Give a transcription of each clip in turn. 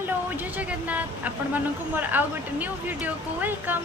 Hello जय जगन्नाथ आपण मानक मोर आउ गोटे न्यू वीडियो को वेलकम।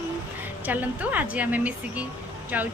चलतु आज आम मिसिकी जाऊँ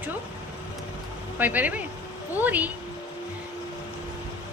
कहीपर पूरी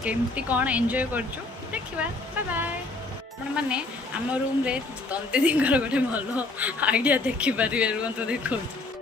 केमती कौन एंजॉय करचु देखा बाय बाय। आपण मैंने आम रूम रे दंती दिंकर गोटे भल आइडिया देखिपारे रुहतु देखो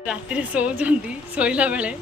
राति शोचंती शोला बेले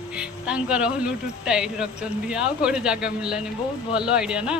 ब्लूटूथ टाइट रखुच्च आउ कौटे जगह मिललानी बहुत भल आइडिया ना।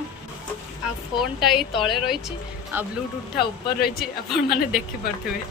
आ फोन टा तले रही आ ब्लूटूथ टा ऊपर रही आपण मैंने देखिपे।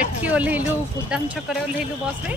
एठी ओल्लू कुदान छक ओल्लू बस रे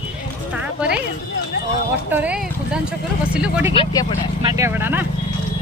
तापरे ऑटोरे कुदान छक बसिलु कोठी टियापड़ा माटियापड़ा ना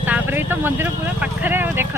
तापरे तो मंदिर पूरा पाखरे देख।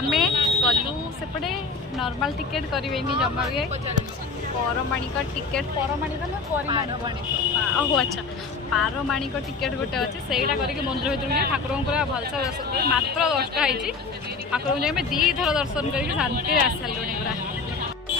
आमे गलु सेपटे नॉर्मल टिकेट करेनि जमा परमाणिक टिकेट परमाणिक ना परिमाणिक अच्छा पारमाणिक टिकेट गोटे अच्छे से मंदिर भर ठाकुर पूरा भलसे दर्शन मात्र 10 टा ठाकुर जाए 2 थर दर्शन कर शांति आस सारे पूरा।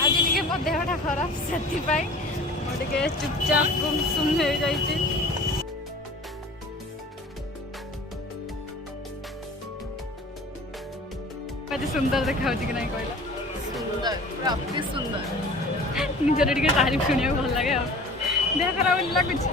आज टे मो देहटा खराब से चुपचाप गुमसुम हो जाइए। आज सुंदर देखा कि नहीं कहला सुंदर पूरा अति सुंदर निजर टे तारीफ शुणा भल लगे देह खराब लगुच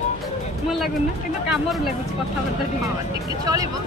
मन लगुना कि कम लगुच कथबार्ता टे चलो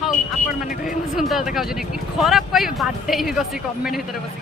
हाँ आपण मैंने कह सुंदर देखा कि खराब कह बाटे भी बस कमेंट भितर बस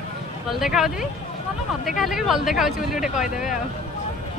भल देखा मन न देखा भी भल देखा गोटे कहीदेवे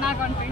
ना कौन पे।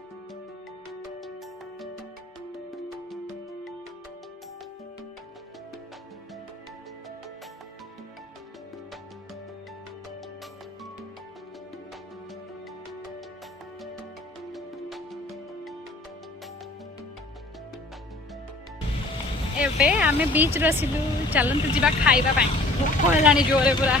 एबे आमे बीच रसिलु चलंतु जीवा खाइबा पाई भूख हेलानी जोरे पूरा।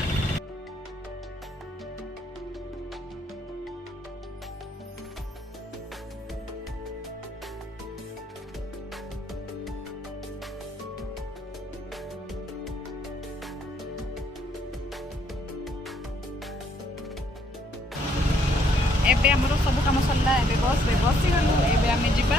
एबे हमरो सब काम सरला एबे बस रे बसी गलु एबे आमे जिबा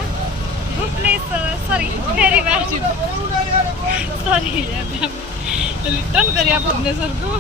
भुवनेश्वर सॉरी फेरीबा सॉरी एबे रिटर्न करिया भुवनेश्वर को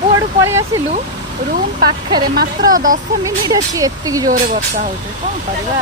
बोर्ड पलि आसिलु रूम पाखरे मात्र 10 मिनिट अच्छी एतिक जोरे वर्षा होचे कौन करबा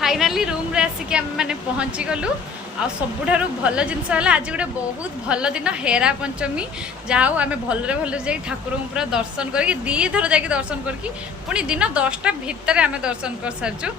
फाइनली रूम रे आसिक हम माने पहुंची गलु आ सबुठारु भल जिनस हला आज गोटे बहुत भल दिन हेरा पंचमी जाऊ आम भलरे जाई ठाकुर पूरा दर्शन करके दी थर जाके दर्शन करके पुणी दिन 10टा भितर आम दर्शन कर सारचु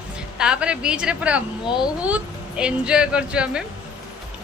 तापर बीच रे पूरा बहुत एंजॉय करचु आम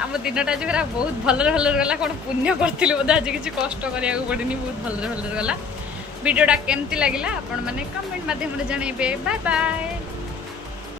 आम दिनटा आज पूरा बहुत भलरे गला कौन पुण्य करथिलु बोधे आज किसी कष्ट करिया पड़ेनी बहुत भलरे गला वीडियोटा केमती लगिला आपण माने कमेंट माध्यम रे जणैबे बाय बाय।